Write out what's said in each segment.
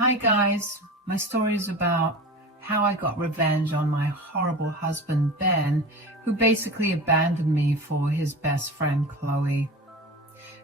Hi guys, my story is about how I got revenge on my horrible husband Ben, who basically abandoned me for his best friend Chloe.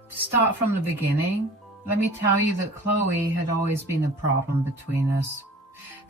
To start from the beginning, let me tell you that Chloe had always been a problem between us.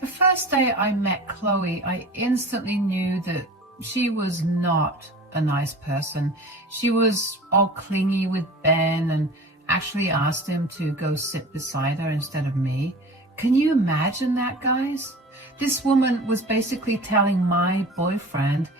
The first day I met Chloe, I instantly knew that she was not a nice person. She was all clingy with Ben and actually asked him to go sit beside her instead of me. Can you imagine that, guys? This woman was basically telling my boyfriend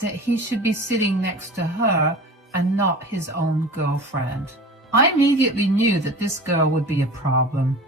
that he should be sitting next to her and not his own girlfriend. I immediately knew that this girl would be a problem.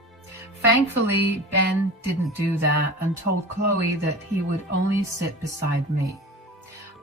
Thankfully, Ben didn't do that and told Chloe that he would only sit beside me.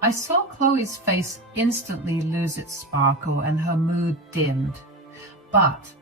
I saw Chloe's face instantly lose its sparkle and her mood dimmed. But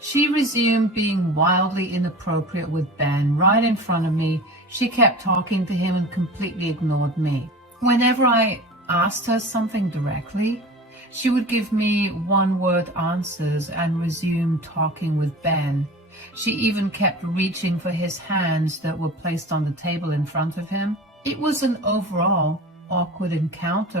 she resumed being wildly inappropriate with Ben right in front of me. She kept talking to him and completely ignored me. Whenever I asked her something directly, she would give me one-word answers and resume talking with Ben. She even kept reaching for his hands that were placed on the table in front of him. It was an overall awkward encounter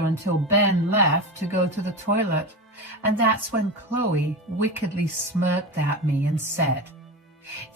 until Ben left to go to the toilet. And that's when Chloe wickedly smirked at me and said,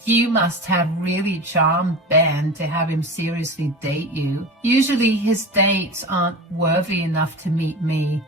"You must have really charmed Ben to have him seriously date you. Usually his dates aren't worthy enough to meet me.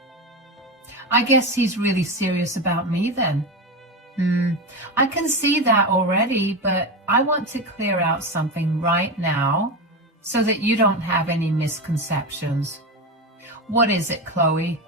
I guess he's really serious about me then." I can see that already, but I want to clear out something right now so that you don't have any misconceptions. What is it, Chloe?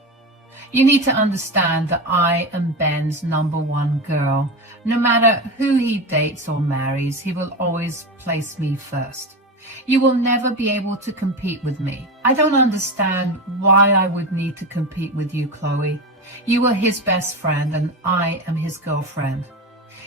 You need to understand that I am Ben's number one girl. No matter who he dates or marries, he will always place me first. You will never be able to compete with me. I don't understand why I would need to compete with you, Chloe. You are his best friend and I am his girlfriend.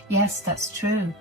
Yes, that's true.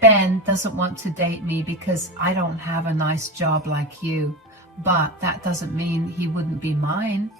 Ben doesn't want to date me because I don't have a nice job like you, but that doesn't mean he wouldn't be mine.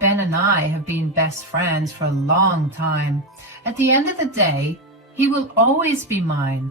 Ben and I have been best friends for a long time. At the end of the day, he will always be mine.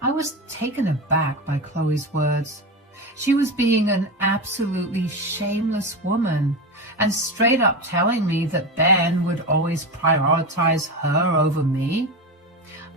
I was taken aback by Chloe's words. She was being an absolutely shameless woman and straight up telling me that Ben would always prioritize her over me.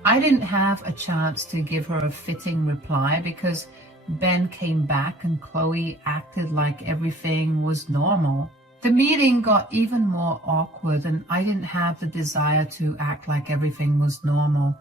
I didn't have a chance to give her a fitting reply because Ben came back and Chloe acted like everything was normal. The meeting got even more awkward and I didn't have the desire to act like everything was normal.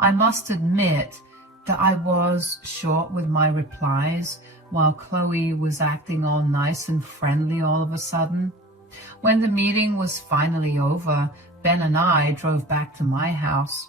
I must admit that I was short with my replies while Chloe was acting all nice and friendly all of a sudden. When the meeting was finally over, Ben and I drove back to my house.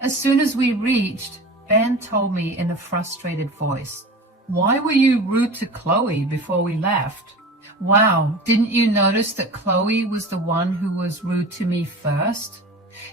As soon as we reached, Ben told me in a frustrated voice, "Why were you rude to Chloe before we left?" Wow, didn't you notice that Chloe was the one who was rude to me first?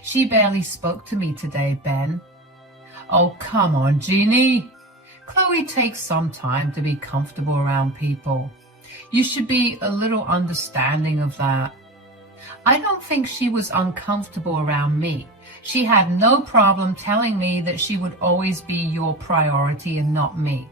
She barely spoke to me today, Ben. Oh, come on, Jeannie. Chloe takes some time to be comfortable around people. You should be a little understanding of that. I don't think she was uncomfortable around me. She had no problem telling me that she would always be your priority and not me.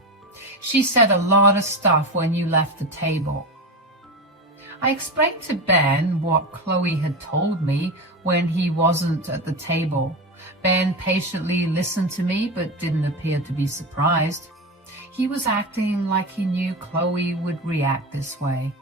She said a lot of stuff when you left the table. I explained to Ben what Chloe had told me when he wasn't at the table. Ben patiently listened to me but didn't appear to be surprised. He was acting like he knew Chloe would react this way.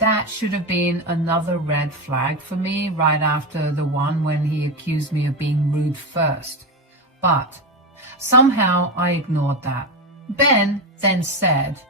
That should have been another red flag for me right after the one when he accused me of being rude first. But somehow I ignored that. Ben then said,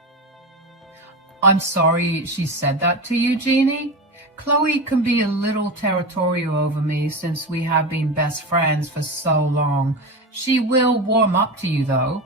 "I'm sorry she said that to you, Jeannie. Chloe can be a little territorial over me since we have been best friends for so long. She will warm up to you, though."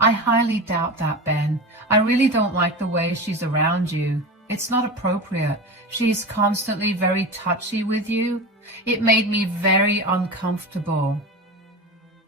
I highly doubt that, Ben. I really don't like the way she's around you. It's not appropriate. She's constantly very touchy with you. It made me very uncomfortable.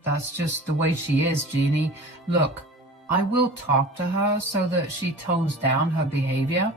That's just the way she is, Jeannie. Look, I will talk to her so that she tones down her behavior,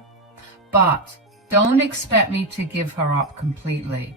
but don't expect me to give her up completely.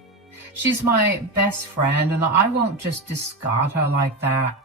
She's my best friend and I won't just discard her like that.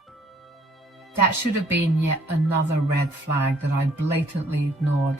That should have been yet another red flag that I blatantly ignored.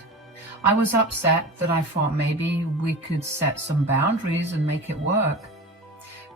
I was upset that I thought maybe we could set some boundaries and make it work.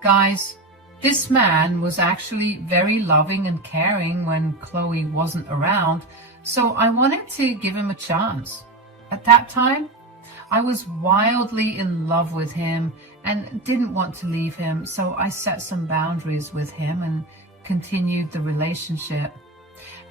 Guys, this man was actually very loving and caring when Chloe wasn't around, so I wanted to give him a chance. At that time, I was wildly in love with him and didn't want to leave him, so I set some boundaries with him and continued the relationship.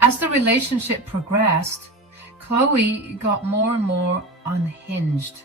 As the relationship progressed, Chloe got more and more unhinged.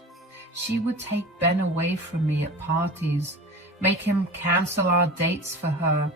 She would take Ben away from me at parties, make him cancel our dates for her,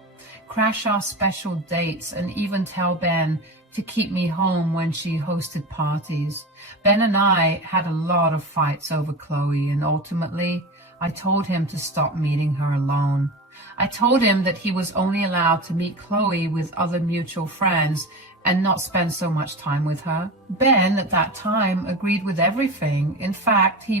crash our special dates, and even tell Ben to keep me home when she hosted parties. Ben and I had a lot of fights over Chloe, and ultimately I told him to stop meeting her alone. I told him that he was only allowed to meet Chloe with other mutual friends and not spend so much time with her. Ben, at that time, agreed with everything. In fact, he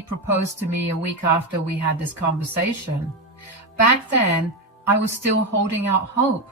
proposed to me a week after we had this conversation. Back then, I was still holding out hope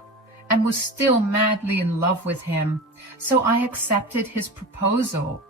and was still madly in love with him, so I accepted his proposal.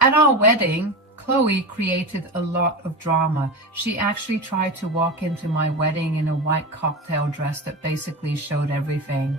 At our wedding, Chloe created a lot of drama. She actually tried to walk into my wedding in a white cocktail dress that basically showed everything.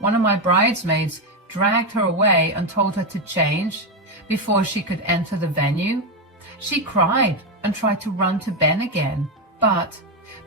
One of my bridesmaids dragged her away and told her to change before she could enter the venue. She cried and tried to run to Ben again, but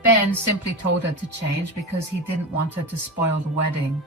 Ben simply told her to change because he didn't want her to spoil the wedding.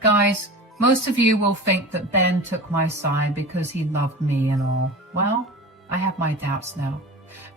Guys, most of you will think that Ben took my side because he loved me and all. Well, I have my doubts now.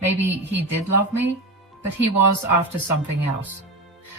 Maybe he did love me, but he was after something else.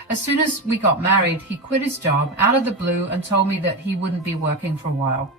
As soon as we got married, he quit his job out of the blue and told me that he wouldn't be working for a while.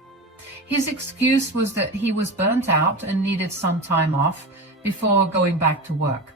His excuse was that he was burnt out and needed some time off before going back to work.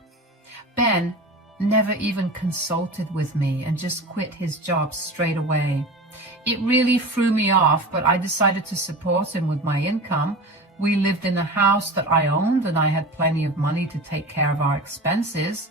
Ben never even consulted with me and just quit his job straight away. It really threw me off, but I decided to support him with my income. We lived in a house that I owned and I had plenty of money to take care of our expenses.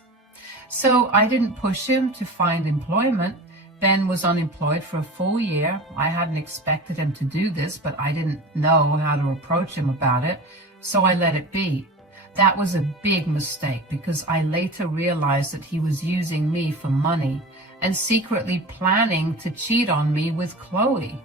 So I didn't push him to find employment. Ben was unemployed for a full year. I hadn't expected him to do this, but I didn't know how to approach him about it, so I let it be. That was a big mistake because I later realized that he was using me for money and secretly planning to cheat on me with Chloe.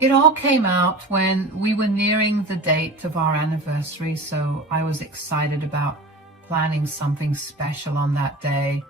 It all came out when we were nearing the date of our anniversary, so I was excited about planning something special on that day.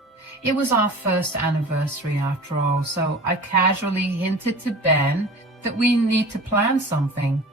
It was our first anniversary after all, so I casually hinted to Ben that we need to plan something.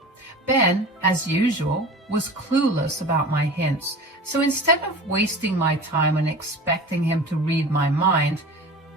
Ben, as usual, was clueless about my hints, so instead of wasting my time and expecting him to read my mind,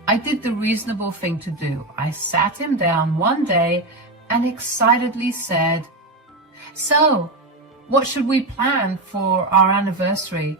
I did the reasonable thing to do. I sat him down one day and excitedly said, "So, what should we plan for our anniversary?"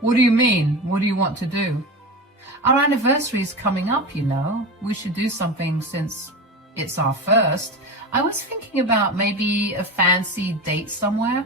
"What do you mean? What do you want to do?" "Our anniversary is coming up, you know. We should do something since it's our first. I was thinking about maybe a fancy date somewhere."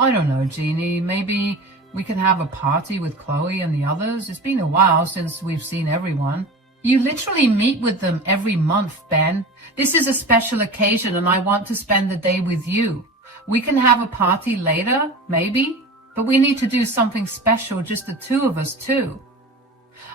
"I don't know, Jeannie. Maybe we can have a party with Chloe and the others. It's been a while since we've seen everyone." "You literally meet with them every month, Ben. This is a special occasion and I want to spend the day with you. We can have a party later, maybe, but we need to do something special, just the two of us too."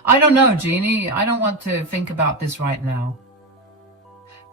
"I don't know, Jeannie. I don't want to think about this right now."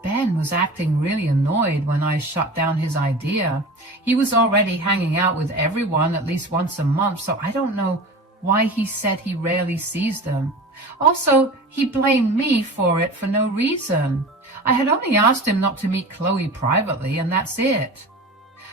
Ben was acting really annoyed when I shut down his idea. He was already hanging out with everyone at least once a month, so I don't know why he said he rarely sees them. Also, he blamed me for it for no reason. I had only asked him not to meet Chloe privately, and that's it.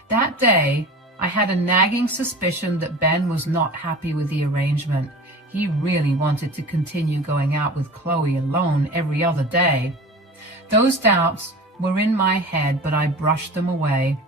That day, I had a nagging suspicion that Ben was not happy with the arrangement. He really wanted to continue going out with Chloe alone every other day. Those doubts were in my head, but I brushed them away.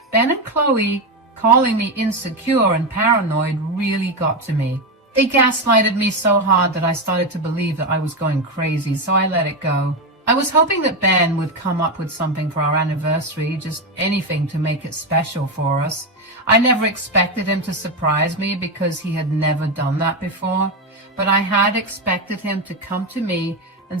Ben and Chloe calling me insecure and paranoid really got to me. They gaslighted me so hard that I started to believe that I was going crazy, so I let it go. I was hoping that Ben would come up with something for our anniversary, just anything to make it special for us. I never expected him to surprise me because he had never done that before, but I had expected him to come to me and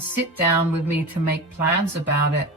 sit down with me to make plans about it.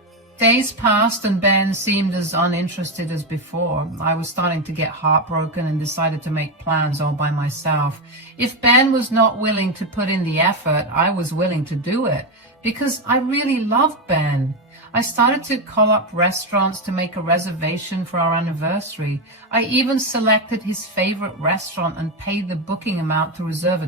Days passed and Ben seemed as uninterested as before. I was starting to get heartbroken and decided to make plans all by myself. If Ben was not willing to put in the effort, I was willing to do it because I really loved Ben. I started to call up restaurants to make a reservation for our anniversary. I even selected his favorite restaurant and paid the booking amount to reserve a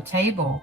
table.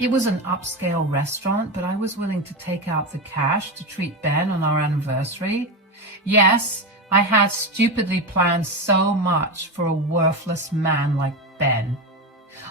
It was an upscale restaurant, but I was willing to take out the cash to treat Ben on our anniversary. Yes, I had stupidly planned so much for a worthless man like Ben.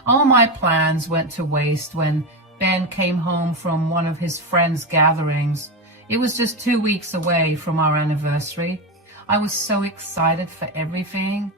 All my plans went to waste when Ben came home from one of his friends' gatherings. It was just 2 weeks away from our anniversary. I was so excited for everything,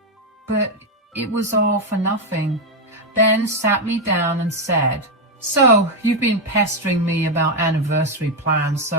but it was all for nothing. Ben sat me down and said, "So, you've been pestering me about anniversary plans,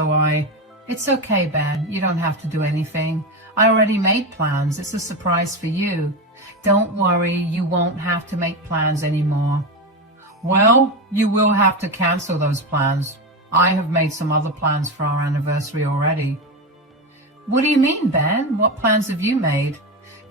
It's okay, Ben. You don't have to do anything. I already made plans. It's a surprise for you. Don't worry, you won't have to make plans anymore." "Well, you will have to cancel those plans. I have made some other plans for our anniversary already." "What do you mean, Ben? What plans have you made?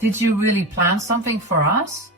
Did you really plan something for us?"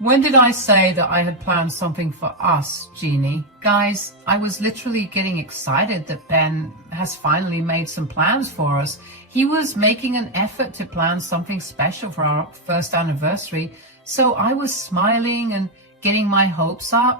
"When did I say that I had planned something for us, Jeannie?" Guys, I was literally getting excited that Ben has finally made some plans for us. He was making an effort to plan something special for our first anniversary, so I was smiling and getting my hopes up.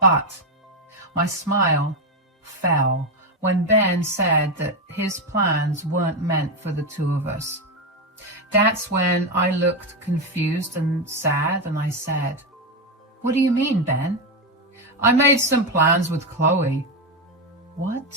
But my smile fell when Ben said that his plans weren't meant for the two of us. That's when I looked confused and sad, and I said, "What do you mean, Ben?" "I made some plans with Chloe." "What?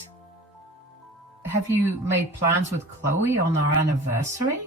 Have you made plans with Chloe on our anniversary?"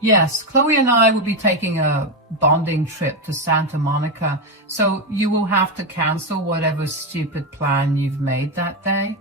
"Yes, Chloe and I will be taking a bonding trip to Santa Monica, so you will have to cancel whatever stupid plan you've made that day."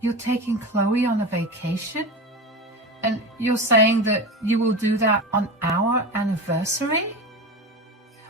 "You're taking Chloe on a vacation? And you're saying that you will do that on our anniversary?"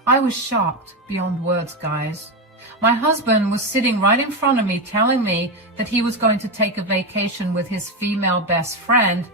I was shocked beyond words, guys. My husband was sitting right in front of me telling me that he was going to take a vacation with his female best friend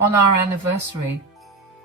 on our anniversary.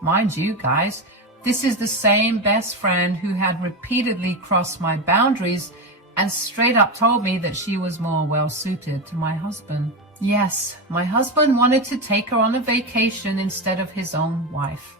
Mind you, guys, this is the same best friend who had repeatedly crossed my boundaries and straight up told me that she was more well-suited to my husband. Yes, my husband wanted to take her on a vacation instead of his own wife.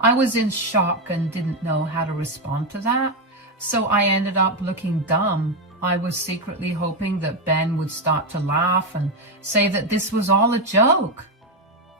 I was in shock and didn't know how to respond to that, so I ended up looking dumb. I was secretly hoping that Ben would start to laugh and say that this was all a joke.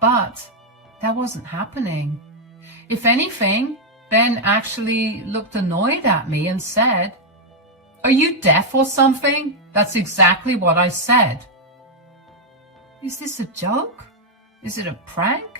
But that wasn't happening. If anything, Ben actually looked annoyed at me and said, "Are you deaf or something? That's exactly what I said." Is this a joke? Is it a prank?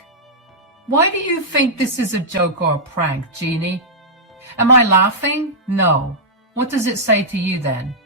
Why do you think this is a joke or a prank, Jeannie? Am I laughing? No. What does it say to you then?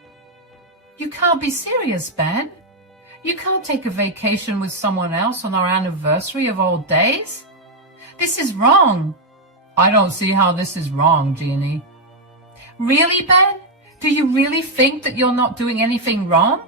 You can't be serious, Ben. You can't take a vacation with someone else on our anniversary of all days. This is wrong. I don't see how this is wrong, Jeannie. Really, Ben? Do you really think that you're not doing anything wrong?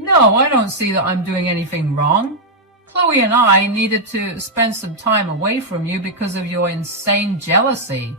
No, I don't see that I'm doing anything wrong. Chloe and I needed to spend some time away from you because of your insane jealousy.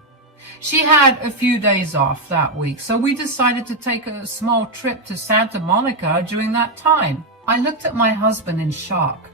She had a few days off that week, so we decided to take a small trip to Santa Monica during that time. I looked at my husband in shock.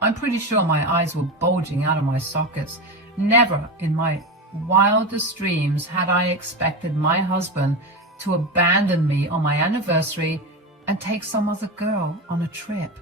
I'm pretty sure my eyes were bulging out of my sockets. Never in my wildest dreams had I expected my husband to abandon me on my anniversary and take some other girl on a trip.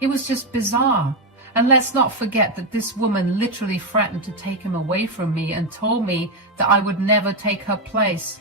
It was just bizarre. And let's not forget that this woman literally threatened to take him away from me and told me that I would never take her place.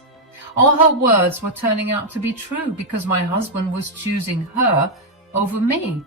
All her words were turning out to be true because my husband was choosing her over me.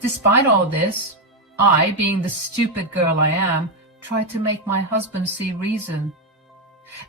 Despite all this, I, being the stupid girl I am, tried to make my husband see reason.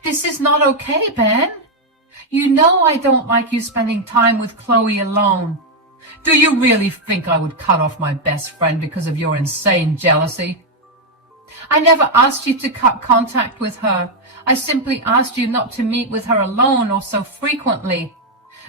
This is not okay, Ben. You know I don't like you spending time with Chloe alone. Do you really think I would cut off my best friend because of your insane jealousy? I never asked you to cut contact with her. I simply asked you not to meet with her alone or so frequently.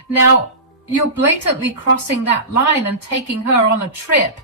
Now, you're blatantly crossing that line and taking her on a trip.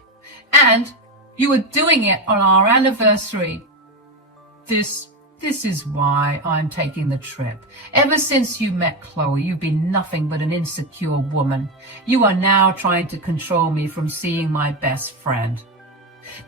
And you were doing it on our anniversary. This is why I'm taking the trip. Ever since you met Chloe, you've been nothing but an insecure woman. You are now trying to control me from seeing my best friend.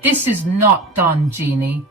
This is not done, Jeannie.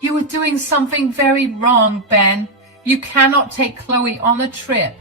You are doing something very wrong, Ben. You cannot take Chloe on a trip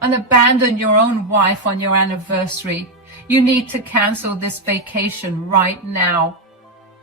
and abandon your own wife on your anniversary. You need to cancel this vacation right now.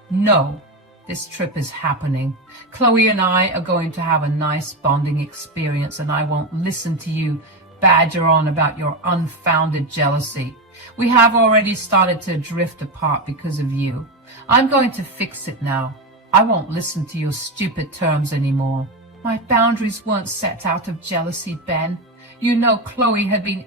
No. This trip is happening. Chloe and I are going to have a nice bonding experience, and I won't listen to you badger on about your unfounded jealousy. We have already started to drift apart because of you. I'm going to fix it now. I won't listen to your stupid terms anymore. My boundaries weren't set out of jealousy, Ben. You know Chloe had been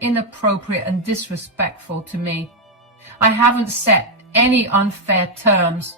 inappropriate and disrespectful to me. I haven't set any unfair terms.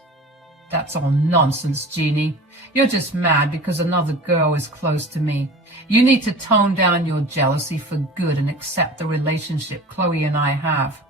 That's all nonsense, Jeannie. You're just mad because another girl is close to me. You need to tone down your jealousy for good and accept the relationship Chloe and I have.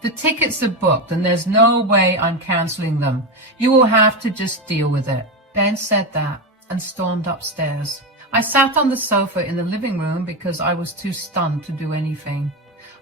The tickets are booked and there's no way I'm canceling them. You will have to just deal with it. Ben said that and stormed upstairs. I sat on the sofa in the living room because I was too stunned to do anything.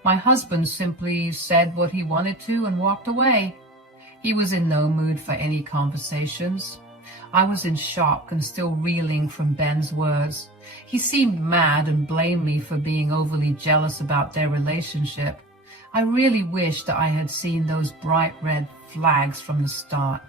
My husband simply said what he wanted to and walked away. He was in no mood for any conversations. I was in shock and still reeling from Ben's words. He seemed mad and blamed me for being overly jealous about their relationship. I really wished that I had seen those bright red flags from the start.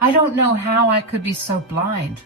I don't know how I could be so blind.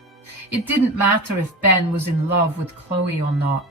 It didn't matter if Ben was in love with Chloe or not.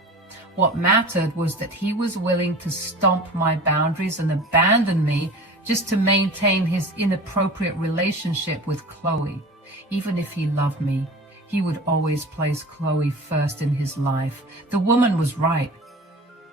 What mattered was that he was willing to stomp my boundaries and abandon me just to maintain his inappropriate relationship with Chloe. Even if he loved me, he would always place Chloe first in his life. The woman was right.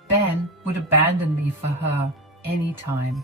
Ben would abandon me for her anytime.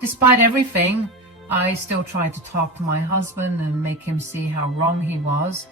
Despite everything, I still tried to talk to my husband and make him see how wrong he was.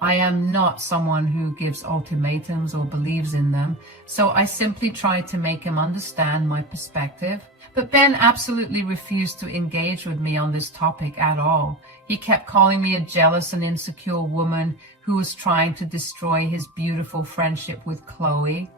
I am not someone who gives ultimatums or believes in them, so I simply tried to make him understand my perspective. But Ben absolutely refused to engage with me on this topic at all. He kept calling me a jealous and insecure woman who was trying to destroy his beautiful friendship with Chloe.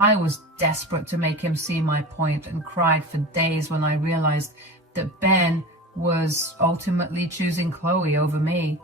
I was desperate to make him see my point and cried for days when I realized that Ben was ultimately choosing Chloe over me.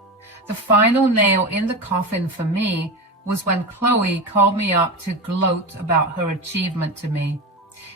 The final nail in the coffin for me was when Chloe called me up to gloat about her achievement to me.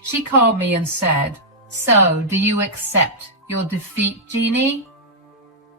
She called me and said, "So, do you accept your defeat, Jeannie?"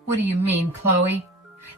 "What do you mean, Chloe?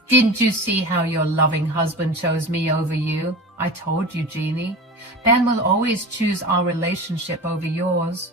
Didn't you see how your loving husband chose me over you? I told you, Jeannie. Ben will always choose our relationship over yours."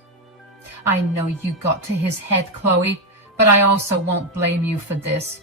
"I know you got to his head, Chloe, but I also won't blame you for this.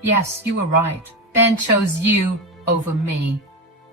Yes, you were right. Ben chose you over me."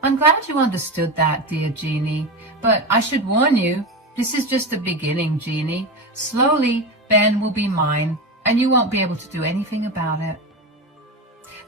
"I'm glad you understood that, dear Jeannie, but I should warn you, this is just the beginning, Jeannie. Slowly, Ben will be mine, and you won't be able to do anything about it."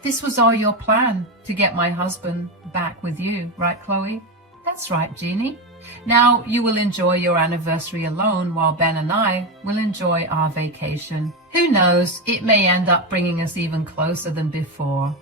"This was all your plan, to get my husband back with you, right, Chloe?" "That's right, Jeannie. Now you will enjoy your anniversary alone while Ben and I will enjoy our vacation. Who knows, it may end up bringing us even closer than before.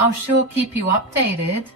I'll sure keep you updated."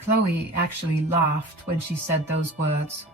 Chloe actually laughed when she said those words.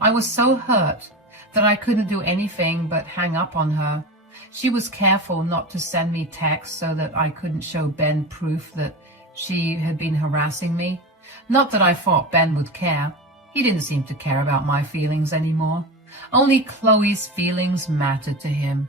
I was so hurt that I couldn't do anything but hang up on her. She was careful not to send me texts so that I couldn't show Ben proof that she had been harassing me. Not that I thought Ben would care. He didn't seem to care about my feelings anymore. Only Chloe's feelings mattered to him.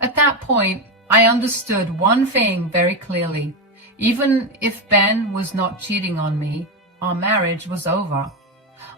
At that point, I understood one thing very clearly. Even if Ben was not cheating on me, our marriage was over.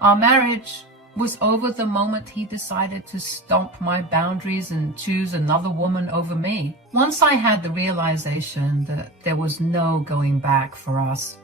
Our marriage was over the moment he decided to stomp my boundaries and choose another woman over me. Once I had the realization that there was no going back for us,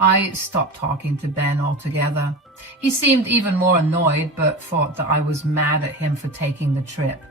I stopped talking to Ben altogether. He seemed even more annoyed, but thought that I was mad at him for taking the trip.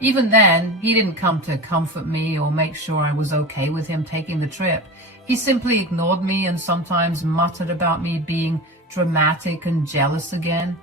Even then, he didn't come to comfort me or make sure I was okay with him taking the trip. He simply ignored me and sometimes muttered about me being dramatic and jealous again.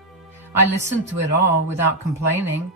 I listened to it all without complaining.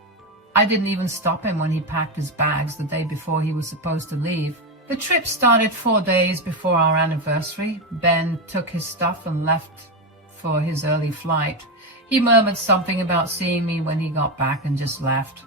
I didn't even stop him when he packed his bags the day before he was supposed to leave. The trip started 4 days before our anniversary. Ben took his stuff and left for his early flight. He murmured something about seeing me when he got back and just left.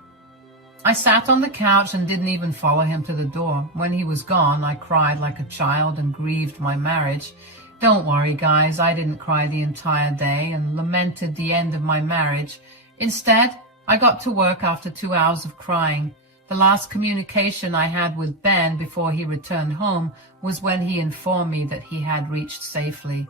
I sat on the couch and didn't even follow him to the door. When he was gone, I cried like a child and grieved my marriage. Don't worry, guys, I didn't cry the entire day and lamented the end of my marriage. Instead, I got to work after 2 hours of crying. The last communication I had with Ben before he returned home was when he informed me that he had reached safely.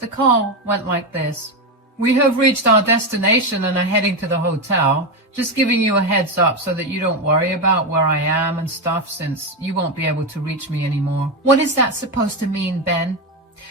The call went like this. We have reached our destination and are heading to the hotel. Just giving you a heads up so that you don't worry about where I am and stuff, since you won't be able to reach me anymore. What is that supposed to mean, Ben?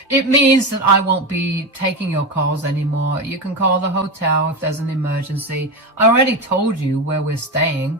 It means that I won't be taking your calls anymore. You can call the hotel if there's an emergency. I already told you where we're staying.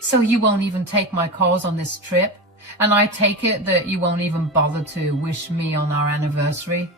So you won't even take my calls on this trip? And I take it that you won't even bother to wish me on our anniversary?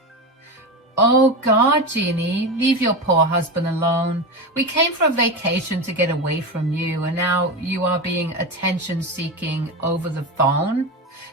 Oh God, Jeannie, leave your poor husband alone. We came for a vacation to get away from you, and now you are being attention-seeking over the phone?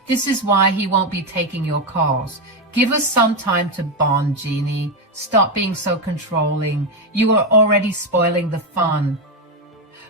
This is why he won't be taking your calls. Give us some time to bond, Jeannie. Stop being so controlling. You are already spoiling the fun.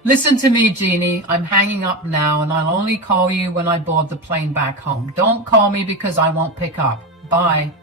Listen to me, Jeannie. I'm hanging up now, and I'll only call you when I board the plane back home. Don't call me because I won't pick up. Bye.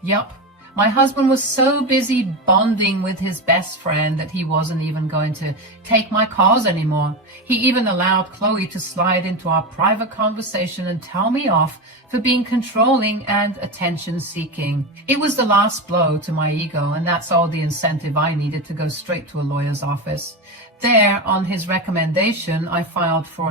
Yup. My husband was so busy bonding with his best friend that he wasn't even going to take my calls anymore. He even allowed Chloe to slide into our private conversation and tell me off for being controlling and attention-seeking. It was the last blow to my ego, and that's all the incentive I needed to go straight to a lawyer's office. There, on his recommendation, I filed for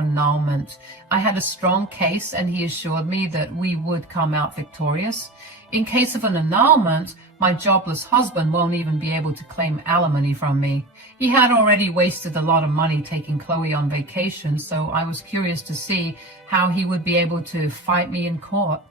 annulment. I had a strong case, and he assured me that we would come out victorious. In case of an annulment, my jobless husband won't even be able to claim alimony from me. He had already wasted a lot of money taking Chloe on vacation, so I was curious to see how he would be able to fight me in court.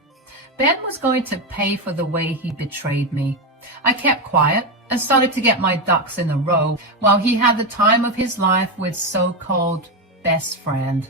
Ben was going to pay for the way he betrayed me. I kept quiet and started to get my ducks in a row while he had the time of his life with so-called best friend.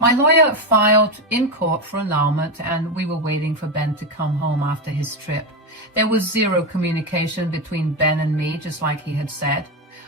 My lawyer filed in court for annulment, and we were waiting for Ben to come home after his trip. There was zero communication between Ben and me, just like he had said.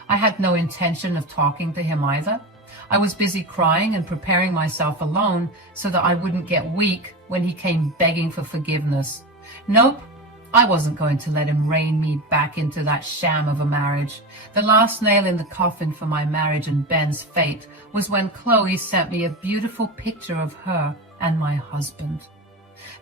I had no intention of talking to him either. I was busy crying and preparing myself alone so that I wouldn't get weak when he came begging for forgiveness. Nope. I wasn't going to let him rein me back into that sham of a marriage. The last nail in the coffin for my marriage and Ben's fate was when Chloe sent me a beautiful picture of her and my husband.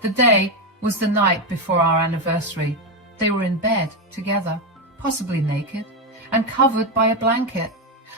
The day was the night before our anniversary. They were in bed together, possibly naked, and covered by a blanket.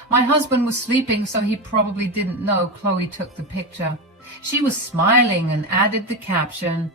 My husband was sleeping, so he probably didn't know Chloe took the picture. She was smiling and added the caption,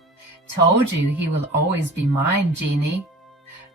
"Told you he will always be mine, Jeannie."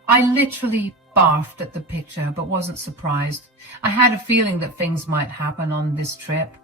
I literally barfed at the picture, but wasn't surprised. I had a feeling that things might happen on this trip.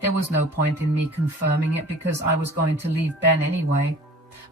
There was no point in me confirming it because I was going to leave Ben anyway.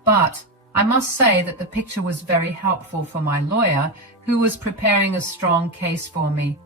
But I must say that the picture was very helpful for my lawyer, who was preparing a strong case for me.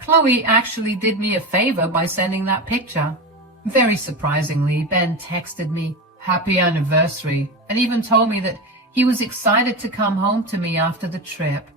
Chloe actually did me a favor by sending that picture. Very surprisingly, Ben texted me, "Happy anniversary," and even told me that he was excited to come home to me after the trip.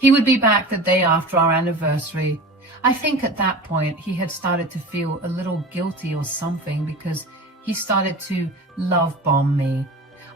He would be back the day after our anniversary. I think at that point he had started to feel a little guilty or something because he started to love bomb me.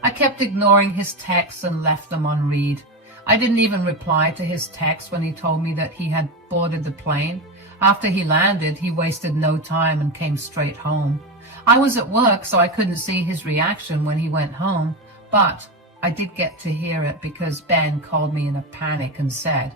I kept ignoring his texts and left them on read. I didn't even reply to his text when he told me that he had boarded the plane. After he landed, he wasted no time and came straight home. I was at work, so I couldn't see his reaction when he went home, but I did get to hear it because Ben called me in a panic and said,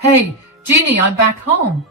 "Hey, Jeannie, I'm back home,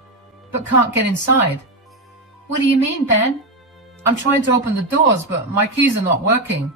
but can't get inside." "What do you mean, Ben?" "I'm trying to open the doors, but my keys are not working."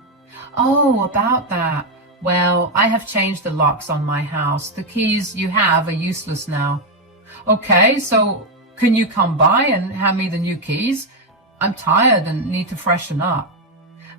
"Oh, about that. Well, I have changed the locks on my house. The keys you have are useless now." "Okay, so can you come by and hand me the new keys? I'm tired and need to freshen up."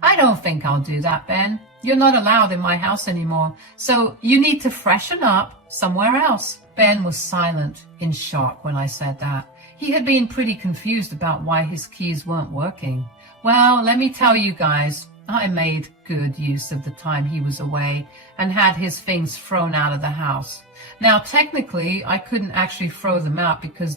"I don't think I'll do that, Ben. You're not allowed in my house anymore, so you need to freshen up somewhere else." Ben was silent in shock when I said that. He had been pretty confused about why his keys weren't working. Well, let me tell you guys, I made good use of the time he was away and had his things thrown out of the house. Now, technically, I couldn't actually throw them out because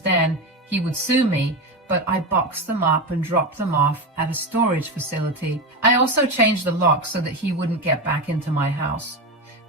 then he would sue me, but I boxed them up and dropped them off at a storage facility. I also changed the lock so that he wouldn't get back into my house.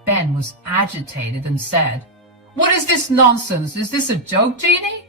Ben was agitated and said, "What is this nonsense? Is this a joke, Jeannie?"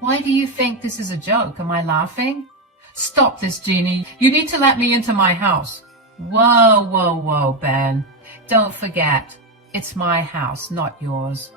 "Why do you think this is a joke? Am I laughing?" "Stop this, Jeannie. You need to let me into my house." Whoa, whoa, whoa, Ben. Don't forget, it's my house, not yours.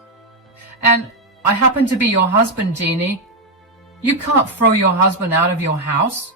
"And I happen to be your husband, Jeannie." "You can't throw your husband out of your house."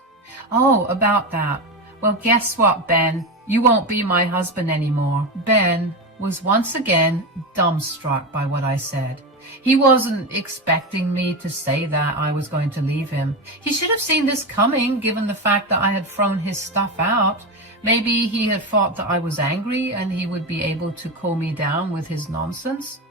"Oh, about that. Well, guess what, Ben? You won't be my husband anymore." Ben was once again dumbstruck by what I said. He wasn't expecting me to say that I was going to leave him. He should have seen this coming, given the fact that I had thrown his stuff out. Maybe he had thought that I was angry and he would be able to cool me down with his nonsense.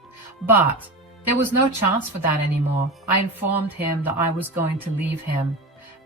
But there was no chance for that anymore. I informed him that I was going to leave him.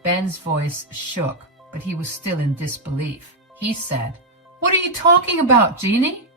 Ben's voice shook, but he was still in disbelief. He said, "What are you talking about, Jeannie?"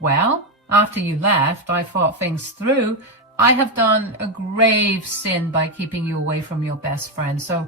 "Well, after you left, I thought things through. I have done a grave sin by keeping you away from your best friend, so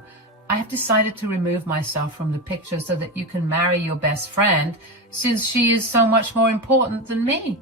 I have decided to remove myself from the picture so that you can marry your best friend, since she is so much more important than me."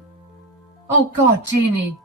"Oh God, Jeannie,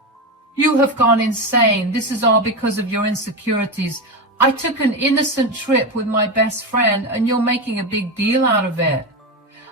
you have gone insane. This is all because of your insecurities. I took an innocent trip with my best friend and you're making a big deal out of it."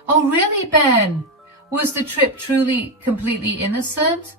"Oh really, Ben? Was the trip truly completely innocent?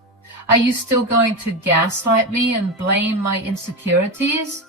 Are you still going to gaslight me and blame my insecurities?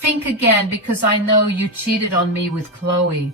Think again, because I know you cheated on me with Chloe."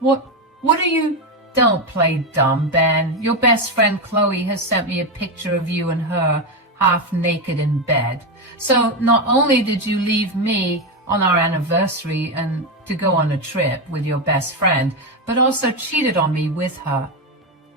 What are you? Don't play dumb, Ben. Your best friend Chloe has sent me a picture of you and her half naked in bed. So not only did you leave me on our anniversary and to go on a trip with your best friend, but also cheated on me with her.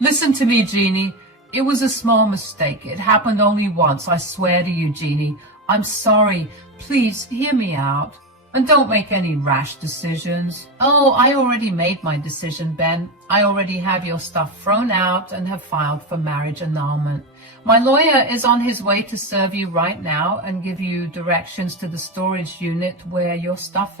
"Listen to me, Jeannie. It was a small mistake. It happened only once. I swear to you, Jeannie. I'm sorry. Please hear me out. And don't make any rash decisions." "Oh, I already made my decision, Ben. I already have your stuff thrown out and have filed for marriage annulment. My lawyer is on his way to serve you right now and give you directions to the storage unit where your stuff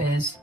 is."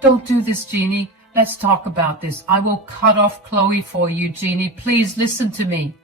"Don't do this, Jeannie. Let's talk about this. I will cut off Chloe for you, Jeannie. Please listen to me."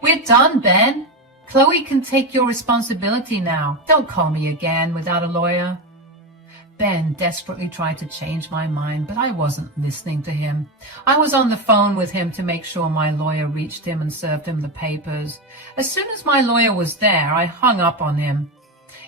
"We're done, Ben. Chloe can take your responsibility now. Don't call me again without a lawyer." Ben desperately tried to change my mind, but I wasn't listening to him. I was on the phone with him to make sure my lawyer reached him and served him the papers. As soon as my lawyer was there, I hung up on him.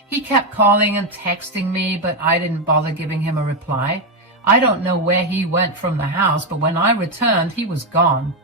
He kept calling and texting me, but I didn't bother giving him a reply. I don't know where he went from the house, but when I returned, he was gone.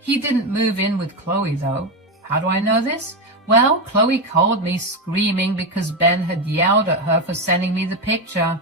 He didn't move in with Chloe, though. How do I know this? Well, Chloe called me screaming because Ben had yelled at her for sending me the picture.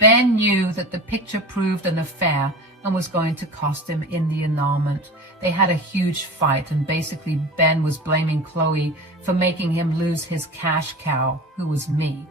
Ben knew that the picture proved an affair and was going to cost him in the annulment. They had a huge fight, and basically Ben was blaming Chloe for making him lose his cash cow, who was me.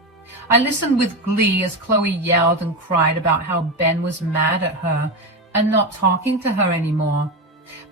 I listened with glee as Chloe yelled and cried about how Ben was mad at her and not talking to her anymore.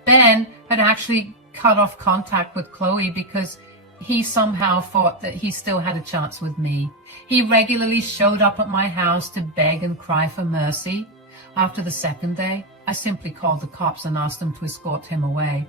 Ben had actually cut off contact with Chloe because he somehow thought that he still had a chance with me. He regularly showed up at my house to beg and cry for mercy. After the second day, I simply called the cops and asked them to escort him away.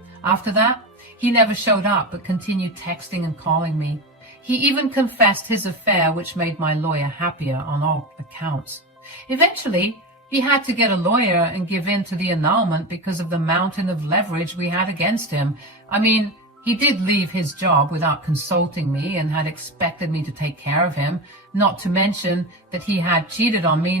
After that, he never showed up but continued texting and calling me. He even confessed his affair, which made my lawyer happier on all accounts. Eventually, he had to get a lawyer and give in to the annulment because of the mountain of leverage we had against him. I mean, he did leave his job without consulting me and had expected me to take care of him, not to mention that he had cheated on me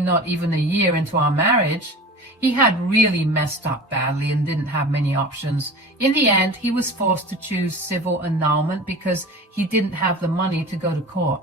not even a year into our marriage. He had really messed up badly and didn't have many options. In the end, he was forced to choose civil annulment because he didn't have the money to go to court.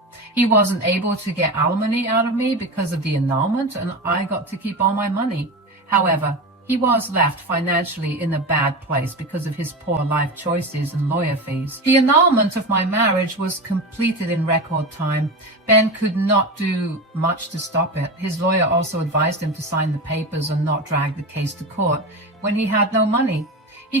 He wasn't able to get alimony out of me because of the annulment, and I got to keep all my money. However, he he was left financially in a bad place because of his poor life choices and lawyer fees. The annulment of my marriage was completed in record time. Ben could not do much to stop it. His lawyer also advised him to sign the papers and not drag the case to court when he had no money. He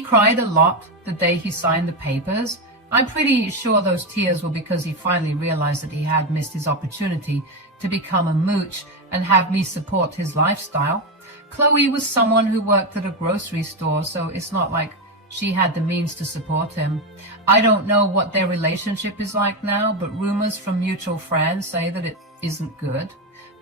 cried a lot the day he signed the papers. I'm pretty sure those tears were because he finally realized that he had missed his opportunity to become a mooch and have me support his lifestyle. Chloe was someone who worked at a grocery store, so it's not like she had the means to support him. I don't know what their relationship is like now, but rumors from mutual friends say that it isn't good.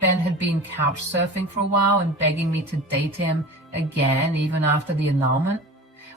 Ben had been couch surfing for a while and begging me to date him again even after the annulment.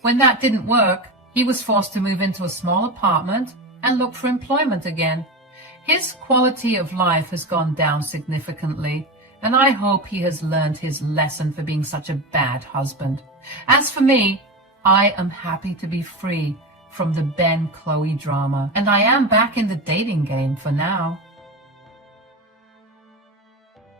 When that didn't work, he was forced to move into a small apartment and look for employment again. His quality of life has gone down significantly, and I hope he has learned his lesson for being such a bad husband. As for me, I am happy to be free from the Ben-Chloe drama, and I am back in the dating game for now.